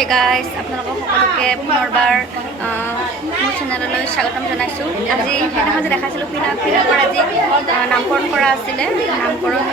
Hey guys আপোনালোকক সকলোকে পুনৰবাৰ মোৰ চেনেললৈ স্বাগতম জনাইছোঁ। আজি সেইদিনাখন যে দেখাইছিলোঁ পিনাকৰ আজি নামকৰণ কৰা আছিলে, নামকৰণ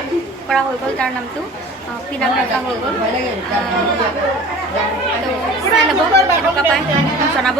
কৰা হৈ গ'ল, তাৰ নামটো পিনাক ৰখা হৈ গ'ল। তো চাই ল'ব, কেনেকুৱা পায় জনাব।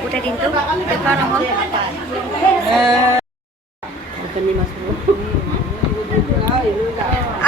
গোটেই দিনটো দেখুওৱা নহ'ল।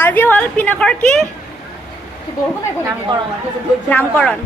আজি হ'ল পিনাকৰ কি নামকৰণ,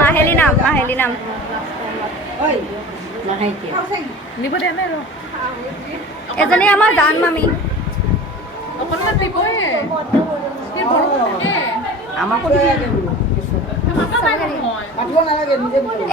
মাহেলী নাম এজনী আমাৰ জান মামী।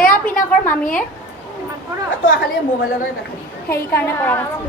এয়া পিনাকৰ মামীয়ে সেইকাৰণে কৰা নাছিল।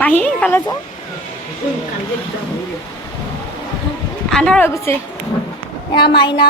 মাহী ইফালে যা, আন্ধাৰ হৈ গৈছে। এয়া মাইনা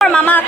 মামাক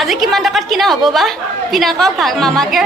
আজি কিমান টকাত কিনা হ'ব বা পিনাকক মামাকে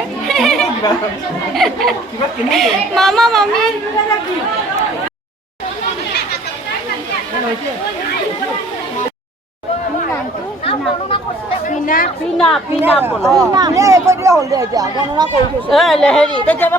মামা মামী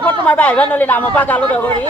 ফটো মাৰিব আহিব নহ'লে নামৰ পৰা গালো ধৰি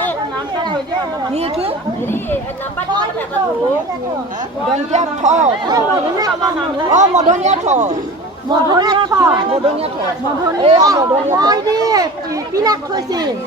পিনাক থৈছিল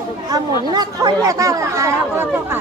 মধুনাথ থৈলে এটা টকা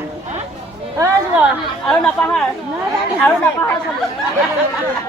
আৰু নাপাহাৰ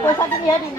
পইচাটো দিয়ে দিম।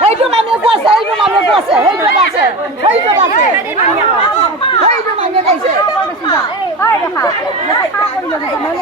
সেইটো মানুহে কৈছে, সেইটো মানুহে কৈছে, সেইটো আছে, সেইটো আছে, সেইটো মানুহে কৈছে।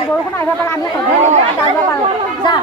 বৰষুণ আহিব পাৰে, আমি যাব পাৰোঁ। যা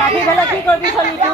ৰাখি পেলাই কি কৰিবি চলিটো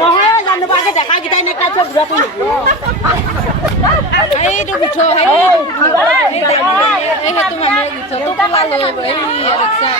নহয় জানো পাকে দেখা কেইটাই নেকা চব ঘূৰাটো নেকি এইটো মিঠো সেইটো মানুহে মিঠো তোলা লৈ এই ৰিক্সা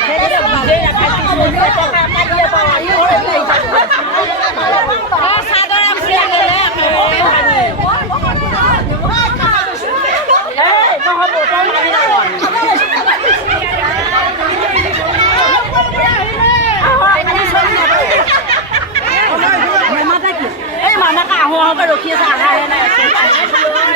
মামাকে আহো আহোকে ৰখি আছে, আহাহে নাই।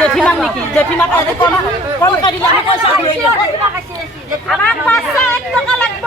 জেঠিমাক নেকি জেঠিমাক কম কৰি দিলে পইচা আমাক 501 টকা লাগব।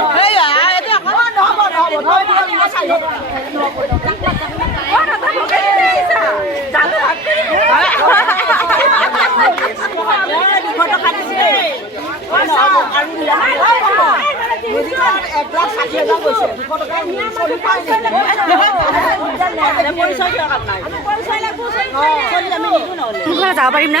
যাব পাৰিম না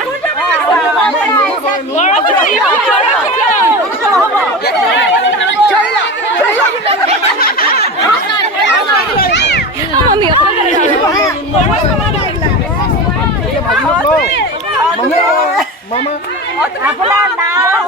আপোনাৰ নাম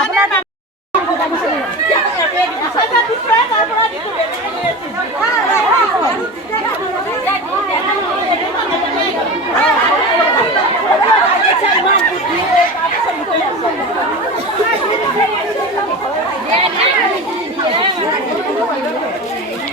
আপোনাৰ নাম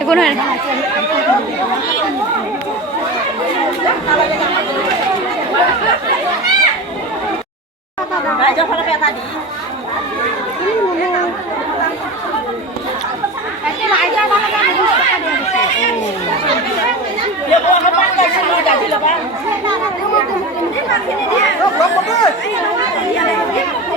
একো নহয় ৰাইজৰ ফালৰ পৰা এটা দি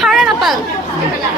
Hara napal.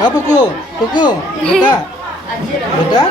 Apa ku? Kuku. Beta. Beta.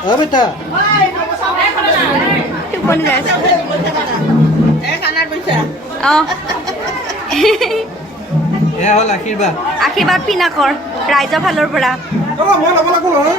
Oh beta. Tupon guys. কাণাৰ পইচা Oh. Ya hol akhirbat. আশীৰ্বাদ পিনাকৰ ৰাইজৰ ফালৰ পৰা মই ল'ব লাগিব নহয়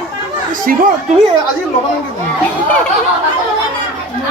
শিৱ তুমি আজি ল'ব লাগিব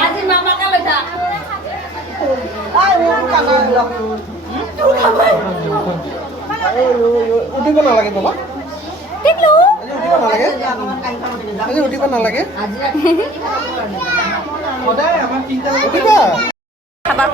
আজি মামাকে লৈ থাক উঠিব নালাগে বাবা দেখলো আজি উঠিব নালাগে সদায় আমাৰ চিন্তা উঠিবা খাবা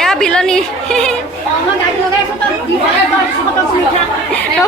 এয়া বিলনি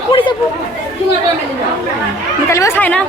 পৰি যাব মিতালিব চাই না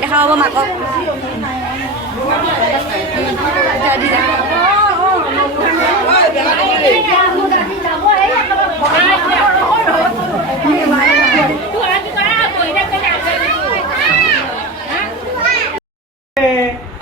দেখা পাব মাকক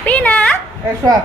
পিনা চোৱা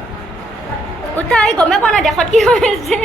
উঠাই গমে পোৱা নাই দেশত কি হৈ আছে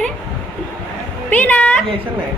পিনা নাই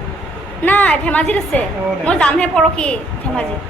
নাই ধেমাজিত আছে মই যামহে পৰহি ধেমাজিত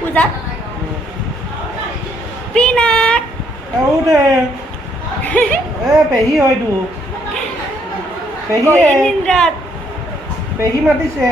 পূজাত পিনাক দে পেহী হয়তো নিন্দ্ৰাত পেহী মাতিছে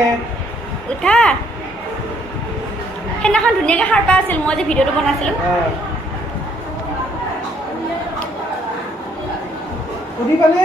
উঠা সেইদিনাখন ধুনীয়াকৈ সাৰ পাই আছিল মই যে ভিডিঅ'টো বনাইছিলোঁ উঠিবানে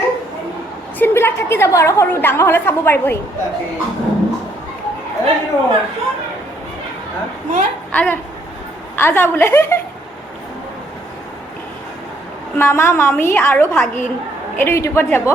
চিনবিলাক থাকি যাব আৰু সৰু ডাঙৰ হ'লে চাব পাৰিবহি আজা আজা বোলে মামা মামী আৰু ভাগিন এইটো ইউটিউবত যাব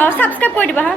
অঁ ছাবস্ক্ৰাইব কৰি দিবা হা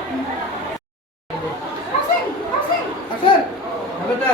বেটা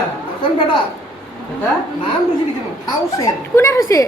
বেটা নাম বুজি দিছিল থাউজেণ্ড কোনে থৈছে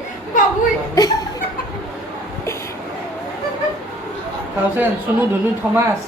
থাউজেণ্ড চুনু ধুনু থমাছ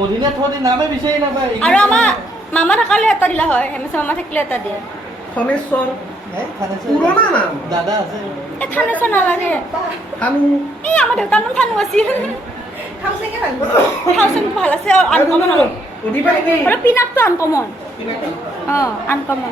মদিনা থোৱা নামে বিচাৰি নাপায় আৰু আমাৰ মামা থকালে এটা দিলা হয় হেমেচা মামা থাকিলে এটা দিয়ে থানেশ্বৰ পুৰণা নাম দাদা আছে এই থানেশ্বৰ নালাগে থানু এই আমাৰ দেউতাৰ নাম থানু আছিল থাউজেণ্ডটো ভাল আছে আনকমন অলপ উঠিবা নেকি আৰু পিনাকটো আনকমন অঁ আনকমন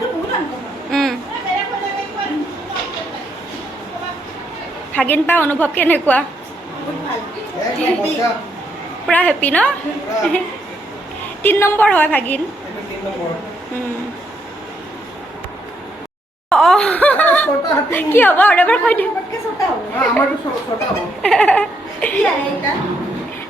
ভাগিন পা অনুভৱ কেনেকুৱা পুৰা হেপী ন 3 নম্বৰ হয় ভাগিন অঁ কি হ'ব আৰু এবাৰ কৈ দিম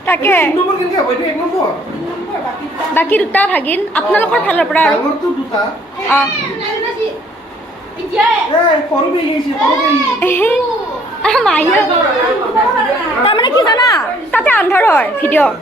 তাকে বাকী দুটা ভাগিন আপোনালোকৰ ফালৰ পৰা আৰু অঁ মাহিও তাৰমানে কি জানা তাতে আন্ধাৰ হয় ভিডিঅ'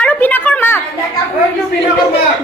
আৰু পিনাকৰ মাক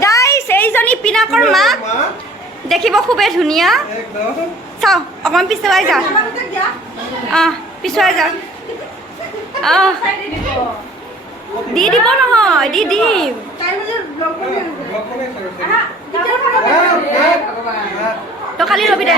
গাইছ এইজনী পিনাকৰ মাক দেখিব খুবেই ধুনীয়া চাওঁ অকণমান পিছুৱাই যা অঁ পিছুৱাই যা অঁ দি দিব নহয় দি দিম তই কালি ৰবি দে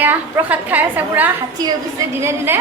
এয়া প্ৰসাদ খাই আছে পুৰা হাঁচি হৈ গৈছে দিনে দিনে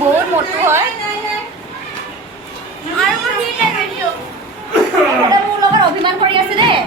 বহুত মটো হয় মোৰ লগত অভিমান কৰি আছে দেই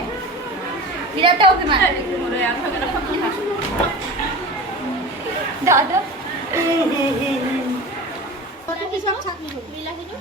বিৰাটে অভিমান দাদা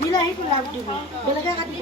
বিলাহীটো লাভ দিব বেলেগে কাটি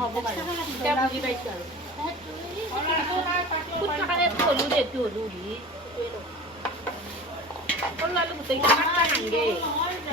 হ'ব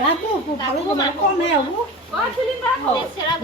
ভালো মানে কমে হবো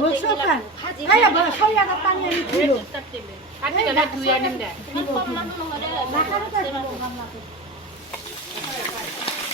বলছো খাই আবার খাই আর পানি আনি ছিল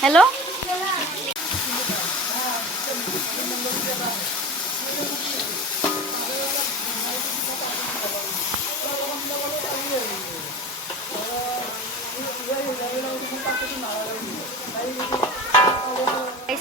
হেল্ল'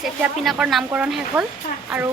এতিয়া পিনাকৰ নামকৰণ শেষ হ'ল আৰু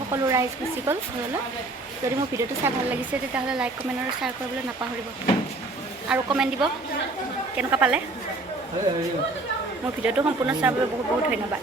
সকলো ৰাইজ গুচি গ'ল ঘৰলৈ। যদি মোৰ ভিডিঅ'টো চাই ভাল লাগিছে তেতিয়াহ'লে লাইক কমেণ্ট আৰু শ্বেয়াৰ কৰিবলৈ নাপাহৰিব আৰু কমেণ্ট দিব কেনেকুৱা পালে। মোৰ ভিডিঅ'টো সম্পূৰ্ণ চোৱাৰ বাবে বহুত বহুত ধন্যবাদ।